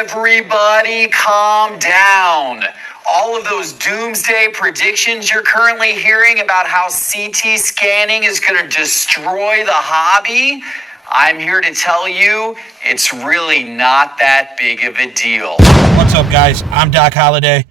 Everybody calm down. All of those doomsday predictions you're currently hearing about how CT scanning is going to destroy the hobby, I'm here to tell you it's really not that big of a deal. What's up, guys? I'm Doc Holliday.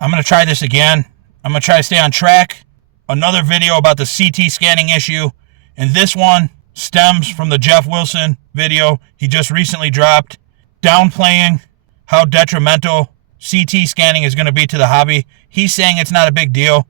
I'm going to try this again. I'm going to try to stay on track. Another video about the CT scanning issue, and this one stems from the Geoff Wilson video he just recently dropped, downplaying how detrimental CT scanning is going to be to the hobby. He's saying it's not a big deal.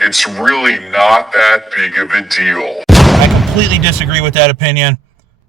It's really not that big of a deal. I completely disagree with that opinion.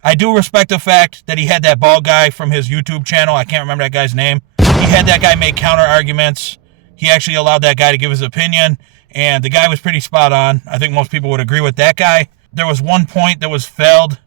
I do respect the fact that he had that bald guy from his YouTube channel. I can't remember that guy's name. He had that guy make counter arguments. He actually allowed that guy to give his opinion, and the guy was pretty spot on. I think most people would agree with that guy. There was one point that was failed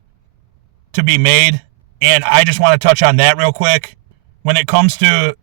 to be made, and I just want to touch on that real quick. When it comes to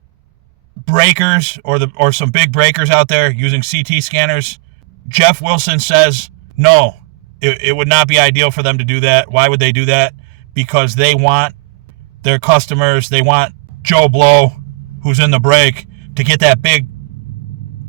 breakers or some big breakers out there using CT scanners, Geoff Wilson says no, it would not be ideal for them to do that. Why would they do that? Because they want their customers, they want Joe Blow, who's in the break, to get that big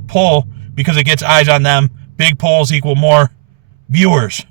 pull because it gets eyes on them. Big pulls equal more viewers.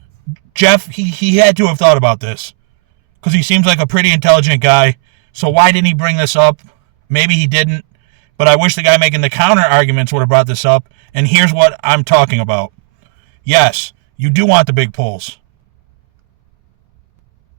Geoff, he had to have thought about this because he seems like a pretty intelligent guy. So why didn't he bring this up? Maybe he didn't, but I wish the guy making the counter arguments would have brought this up. And here's what I'm talking about. Yes, you do want the big pulls.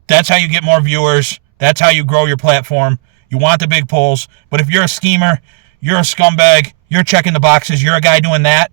That's how you get more viewers. That's how you grow your platform. You want the big pulls. But if you're a schemer, you're a scumbag, you're checking the boxes, you're a guy doing that,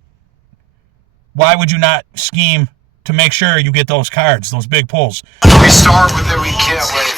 why would you not scheme to make sure you get those cards, those big pulls? We start with it, we can't wait.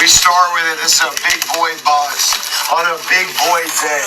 We start with it, this is a big boy box on a big boy day.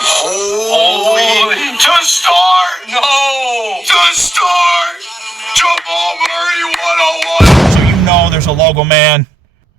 Holy, to start! No! To start! Jamal Murray 101! So you know there's a logo man.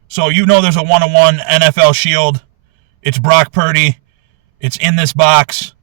So you know there's a 101 NFL shield. It's Brock Purdy. It's in this box.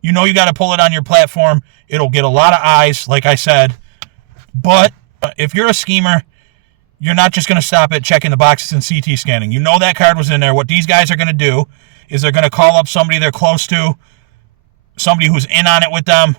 You know you got to pull it on your platform. It'll get a lot of eyes, like I said. But if you're a schemer, you're not just going to stop at checking the boxes and CT scanning. You know that card was in there. What these guys are going to do is they're going to call up somebody they're close to, somebody who's in on it with them,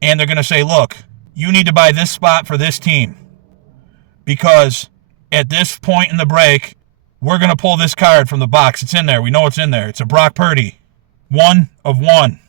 and they're going to say, look, you need to buy this spot for this team because at this point in the break, we're going to pull this card from the box. It's in there. We know it's in there. It's a Brock Purdy. 1 of 1.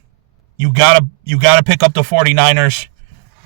You gotta pick up the 49ers.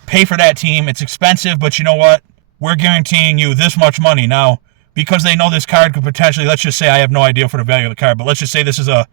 Pay for that team. It's expensive, but you know what? We're guaranteeing you this much money. Now, because they know this card could potentially, let's just say, I have no idea for the value of the card, but let's just say this is a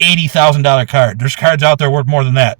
$80,000 card. There's cards out there worth more than that.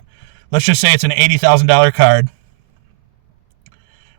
Let's just say it's an $80,000 card.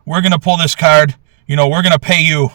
We're going to pull this card. You know, we're going to pay you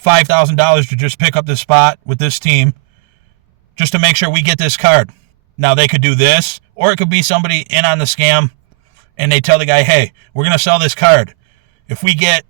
$5,000 to just pick up this spot with this team just to make sure we get this card. Now, they could do this, or it could be somebody in on the scam, and they tell the guy, hey, we're going to sell this card. If we get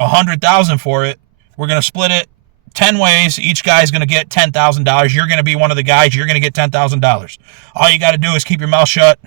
$100,000 for it, we're going to split it 10 ways. Each guy's going to get $10,000. You're going to be one of the guys. You're going to get $10,000. All you got to do is keep your mouth shut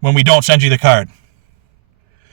when we don't send you the card.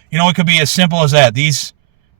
You know, it could be as simple as that. These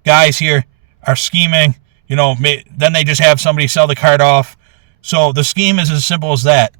guys here are scheming. You know, then they just have somebody sell the card off. So the scheme is as simple as that.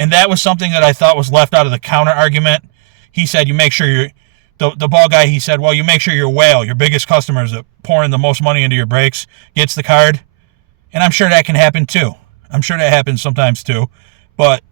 And that was something that I thought was left out of the counter argument. He said, you make sure you're, the ball guy, he said, well, you make sure your whale, your biggest customers that pour in the most money into your breaks, gets the card. And I'm sure that can happen too. I'm sure that happens sometimes too. But,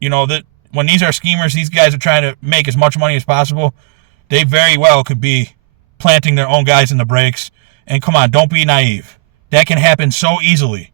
you know, that when these are schemers, these guys are trying to make as much money as possible. They very well could be planting their own guys in the breaks. And come on, don't be naive. That can happen so easily.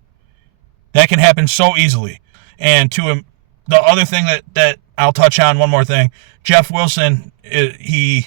That can happen so easily. And to him, the other thing that I'll touch on, one more thing, Geoff Wilson, he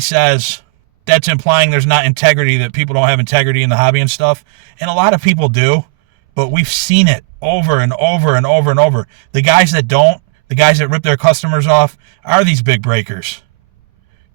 says that's implying there's not integrity, that people don't have integrity in the hobby and stuff. And a lot of people do, but we've seen it over and over and over and over. The guys that don't, the guys that rip their customers off, are these big breakers.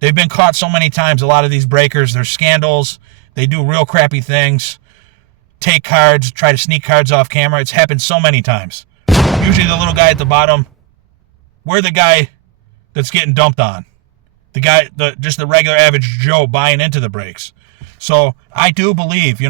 They've been caught so many times, a lot of these breakers. There's scandals. They do real crappy things. Take cards, try to sneak cards off camera. It's happened so many times. Usually the little guy at the bottom, we're the guy that's getting dumped on. The guy, just the regular average Joe buying into the breaks. So I do believe,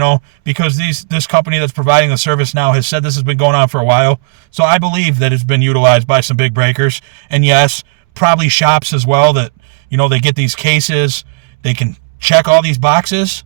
because this company that's providing the service now has said this has been going on for a while. So I believe that it's been utilized by some big breakers. And yes, probably shops as well that, they get these cases. They can check all these boxes.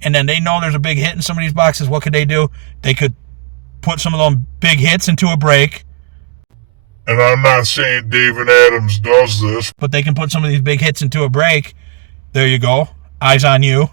And then they know there's a big hit in some of these boxes. What could they do? They could put some of them big hits into a break. And I'm not saying David Adams does this, But they can put some of these big hits into a break. There you go. Eyes on you.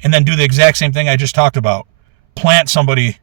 And then do the exact same thing I just talked about. Plant somebody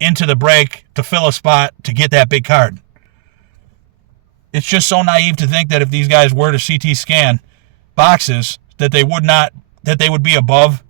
into the break to fill a spot to get that big card. It's just so naive to think that if these guys were to CT scan boxes, that they would be above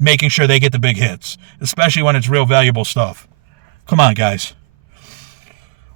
making sure they get the big hits, especially when it's real valuable stuff. Come on, guys.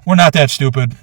We're not that stupid.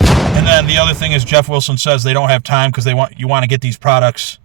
And then the other thing is Geoff Wilson says they don't have time because you want to get these products.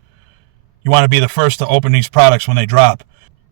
You want to be the first to open these products when they drop.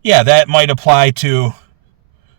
Yeah, that might apply to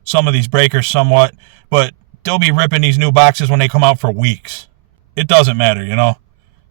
some of these breakers somewhat, but they'll be ripping these new boxes when they come out for weeks. It doesn't matter,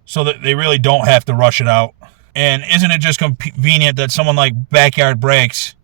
So that they really don't have to rush it out. And isn't it just convenient that someone like Backyard Breaks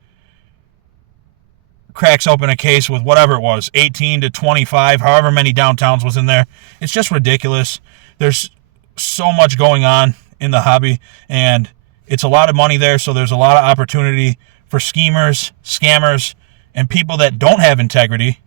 cracks open a case with whatever it was, 18 to 25, however many downtowns was in there? It's just ridiculous. There's so much going on in the hobby, and it's a lot of money there, so there's a lot of opportunity for schemers, scammers, and people that don't have integrity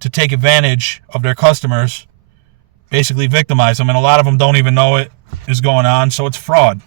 to take advantage of their customers, basically victimize them, and a lot of them don't even know it is going on, so it's fraud.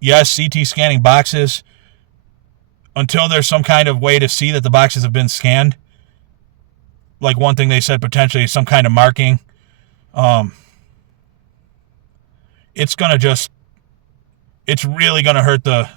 Yes, CT scanning boxes, until there's some kind of way to see that the boxes have been scanned. Like one thing they said potentially some kind of marking. It's really going to hurt the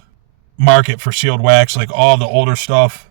market for sealed wax, like all the older stuff.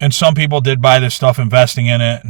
And some people did buy this stuff investing in it.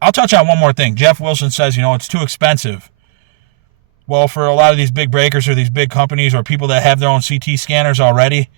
I'll touch on one more thing. Geoff Wilson says, it's too expensive. Well, for a lot of these big breakers or these big companies or people that have their own CT scanners already,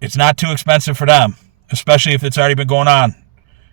it's not too expensive for them, especially if it's already been going on.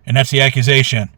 And that's the accusation.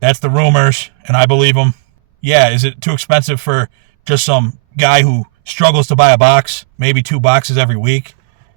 That's the rumors, and I believe them. Yeah, is it too expensive for just some guy who struggles to buy a box, maybe 2 boxes every week?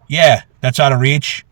Yeah, that's out of reach.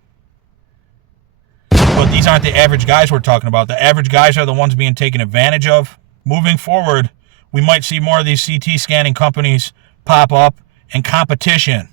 But these aren't the average guys we're talking about. The average guys are the ones being taken advantage of. Moving forward, we might see more of these CT scanning companies pop up, and competition.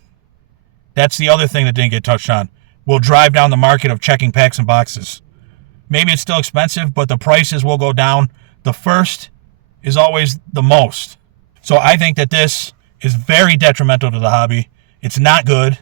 That's the other thing that didn't get touched on. Will drive down the market of checking packs and boxes. Maybe it's still expensive, but the prices will go down. The first is always the most. So I think that this is very detrimental to the hobby. It's not good.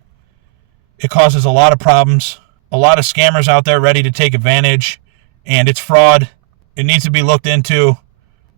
It causes a lot of problems. A lot of scammers out there ready to take advantage, and it's fraud. It needs to be looked into.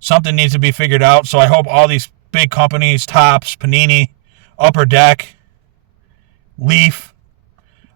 Something needs to be figured out. So I hope all these big companies, Topps, Panini, Upper Deck, Leaf,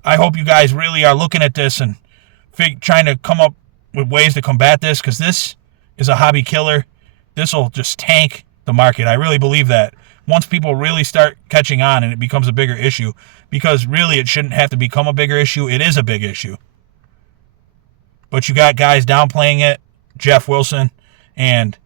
I hope you guys really are looking at this and trying to come up with ways to combat this, because this is a hobby killer. This will just tank the market. I really believe that. Once people really start catching on and it becomes a bigger issue, because really it shouldn't have to become a bigger issue. It is a big issue. But you got guys downplaying it, Geoff Wilson, and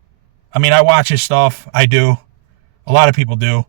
I watch his stuff. I do. A lot of people do.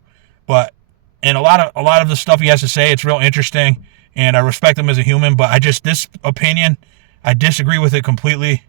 And a lot of the stuff he has to say, it's real interesting, and I respect him as a human, but this opinion, I disagree with it completely.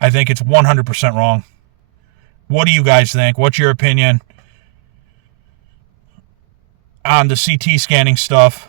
I think it's 100% wrong. What do you guys think? What's your opinion on the CT scanning stuff?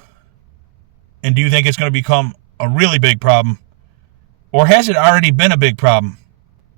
And do you think it's going to become a really big problem? Or has it already been a big problem?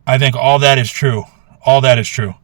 I think all that is true. All that is true.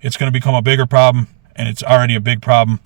It's going to become a bigger problem, and it's already a big problem.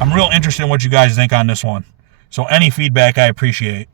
I'm real interested in what you guys think on this one. So any feedback I appreciate.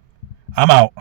I'm out.